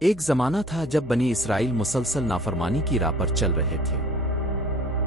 ایک زمانہ تھا جب بنی اسرائیل مسلسل نافرمانی کی راہ پر چل رہے تھے۔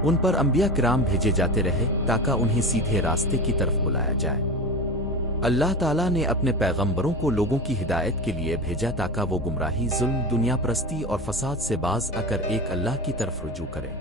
ان پر انبیاء کرام بھیجے جاتے رہے تاکہ انہیں سیدھے راستے کی طرف بلایا جائے۔ اللہ تعالیٰ نے اپنے پیغمبروں کو لوگوں کی ہدایت کے لیے بھیجا تاکہ وہ گمراہی، ظلم، دنیا پرستی اور فساد سے باز آ کر ایک اللہ کی طرف رجوع کریں۔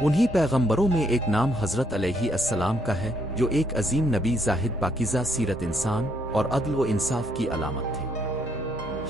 انہی پیغمبروں میں ایک نام حضرت علیہ السلام کا ہے، جو ایک عظیم نبی، زاہد، پاکیزہ سیرت انسان اور عدل و انصاف کی علامت تھے۔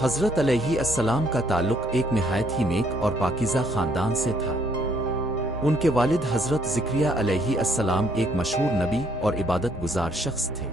حضرت علیہ السلام کا تعلق ایک نہایت ہی نیک اور پاکیزہ خاندان سے تھا۔ ان کے والد حضرت زکریا علیہ السلام ایک مشہور نبی اور عبادت گزار شخص تھے۔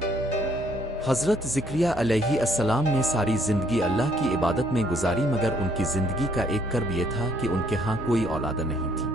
حضرت زکریا علیہ السلام نے ساری زندگی اللہ کی عبادت میں گزاری، مگر ان کی زندگی کا ایک کرب یہ تھا کہ ان کے ہاں کوئی اولاد نہیں تھی۔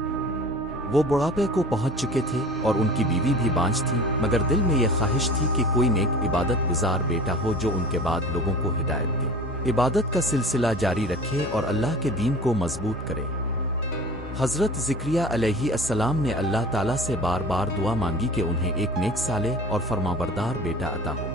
وہ بڑھاپے کو پہنچ چکے تھے اور ان کی بیوی بھی بانجھ تھی، مگر دل میں یہ خواہش تھی کہ کوئی نیک عبادت گزار بیٹا ہو جو ان کے بعد لوگوں کو ہدایت دے، عبادت کا سلسلہ جاری رکھے اور اللہ کے دین کو مضبوط کرے۔ حضرت زکریا علیہ السلام نے اللہ تعالیٰ سے بار بار دعا مانگی کہ انہیں ایک نیک صالح اور فرمانبردار بیٹا عطا ہو۔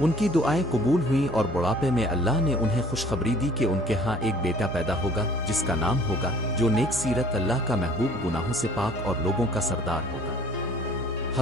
ان کی دعائیں قبول ہوئیں اور بڑھاپے میں اللہ نے انہیں خوشخبری دی کہ ان کے ہاں ایک بیٹا پیدا ہوگا جس کا نام ہوگا، جو نیک سیرت، اللہ کا محبوب، گناہوں سے پاک اور لوگوں کا سردار ہوگا۔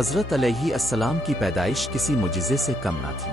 حضرت علیہ السلام کی پیدائش کسی معجزے سے کم نہ تھی۔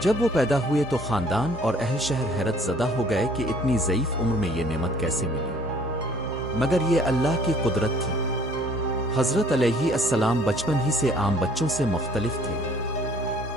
جب وہ پیدا ہوئے تو خاندان اور اہل شہر حیرت زدہ ہو گئے کہ اتنی ضعیف عمر میں یہ نعمت کیسے ملی، مگر یہ اللہ کی قدرت تھی۔ حضرت علیہ السلام بچپن ہی سے عام بچوں سے مختلف تھے۔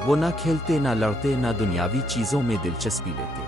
وہ نہ کھیلتے، نہ لڑتے، نہ دنیاوی چیزوں میں دلچسپی لیتے۔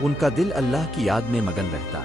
ان کا دل اللہ کی یاد میں مگن رہتا۔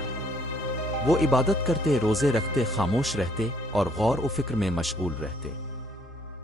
وہ عبادت کرتے، روزے رکھتے، خاموش رہتے اور غور و فکر میں مشغول رہتے۔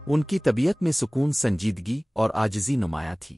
ان کی طبیعت میں سکون، سنجیدگی اور عاجزی نمایاں تھی۔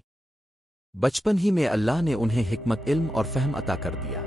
بچپن ہی میں اللہ نے انہیں حکمت، علم اور فہم عطا کر دیا۔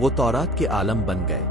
وہ تورات کے عالم بن گئے۔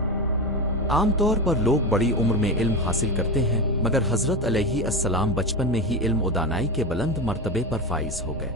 عام طور پر لوگ بڑی عمر میں علم حاصل کرتے ہیں، مگر حضرت علیہ السلام بچپن میں ہی علم و دانائی کے بلند مرتبے پر فائز ہو گئے۔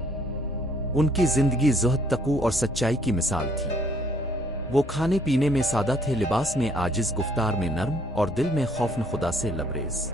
ان کی زندگی زہد، تقوی اور سچائی کی مثال تھی۔ وہ کھانے پینے میں سادہ تھے، لباس میں عاجز، گفتار میں نرم اور دل میں خوف خدا سے لبریز۔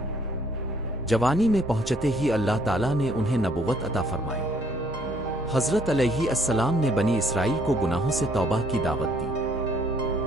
جوانی میں پہنچتے ہی اللہ تعالیٰ نے انہیں نبوت عطا فرمائی۔ حضرت علیہ السلام نے بنی اسرائیل کو گناہوں سے توبہ کی دعوت دی۔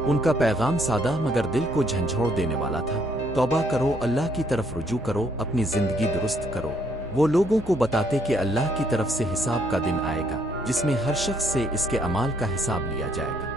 ان کا پیغام سادہ مگر دل کو جھنجھوڑ دینے والا تھا۔ توبہ کرو، اللہ کی طرف رجوع کرو، اپنی زندگی درست کرو۔ وہ لوگوں کو بتاتے کہ اللہ کی طرف سے حساب کا دن آئے گا، جس میں ہر شخص سے اس کے اعمال کا حساب لیا جائے گا۔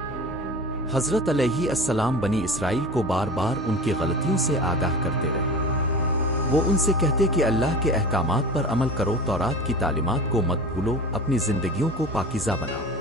حضرت علیہ السلام بنی اسرائیل کو بار بار ان کی غلطیوں سے آگاہ کرتے رہے۔ وہ ان سے کہتے کہ اللہ کے احکامات پر عمل کرو، تورات کی تعلیمات کو مت بھولو، اپنی زندگیوں کو پاکیزہ بناؤ۔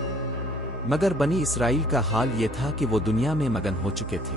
مگر بنی اسرائیل کا حال یہ تھا کہ وہ دنیا میں مگن ہو چکے تھے۔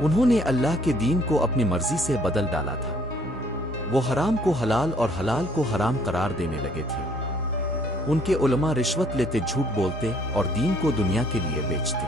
انہوں نے اللہ کے دین کو اپنی مرضی سے بدل ڈالا تھا۔ وہ حرام کو حلال اور حلال کو حرام قرار دینے لگے تھے۔ ان کے علماء رشوت لیتے، جھوٹ بولتے اور دین کو دنیا کے لیے بیچتے۔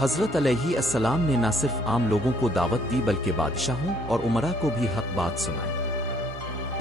حضرت علیہ السلام نے نہ صرف عام لوگوں کو دعوت دی بلکہ بادشاہوں اور امراء کو بھی حق بات سنائی۔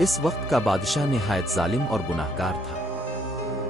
اس وقت کا بادشاہ نہایت ظالم اور گناہگار تھا۔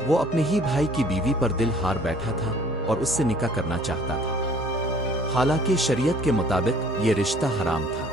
وہ اپنے ہی بھائی کی بیوی پر دل ہار بیٹھا تھا اور اس سے نکاح کرنا چاہتا تھا، حالانکہ شریعت کے مطابق یہ رشتہ حرام تھا۔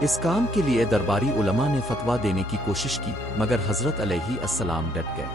اس کام کے لیے درباری علماء نے فتویٰ دینے کی کوشش کی، مگر حضرت علیہ السلام ڈٹ گئے۔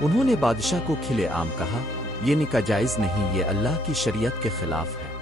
انہوں نے بادشاہ کو کھلے عام کہا، یہ نکاح جائز نہیں، یہ اللہ کی شریعت کے خلاف ہے۔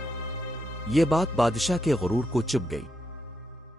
یہ بات بادشاہ کے غرور کو چبھ گئی۔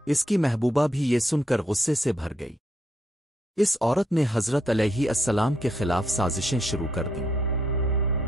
اس کی محبوبہ بھی یہ سن کر غصے سے بھر گئی۔ اس عورت نے حضرت علیہ السلام کے خلاف سازشیں شروع کر دیں۔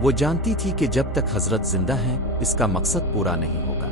وہ جانتی تھی کہ جب تک حضرت زندہ ہیں اس کا مقصد پورا نہیں ہوگا۔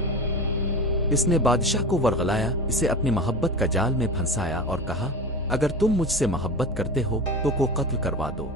اس نے بادشاہ کو ورغلایا، اسے اپنی محبت کا جال میں پھنسایا اور کہا، اگر تم مجھ سے محبت کرتے ہو تو کو قتل کروا دو۔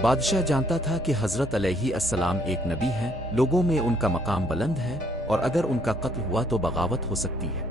بادشاہ جانتا تھا کہ حضرت علیہ السلام ایک نبی ہیں، لوگوں میں ان کا مقام بلند ہے اور اگر ان کا قتل ہوا تو بغاوت ہو سکتی ہے۔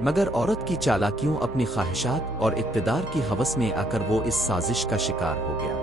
مگر عورت کی چالاکیوں، اپنی خواہشات اور اقتدار کی ہوس میں آ کر وہ اس سازش کا شکار ہو گیا۔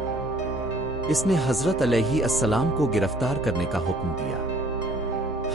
اس نے حضرت علیہ السلام کو گرفتار کرنے کا حکم دیا۔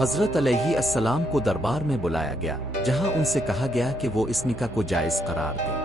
حضرت علیہ السلام کو دربار میں بلایا گیا، جہاں ان سے کہا گیا کہ وہ اس نکاح کو جائز قرار دیں،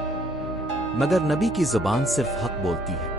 مگر نبی کی زبان صرف حق بولتی ہے۔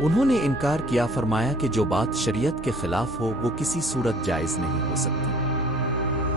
انہوں نے انکار کیا، فرمایا کہ جو بات شریعت کے خلاف ہو وہ کسی صورت جائز نہیں ہو سکتی۔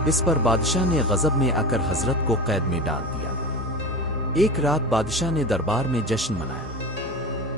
اس پر بادشاہ نے غضب میں آ کر حضرت کو قید میں ڈال دیا۔ ایک رات بادشاہ نے دربار میں جشن منایا،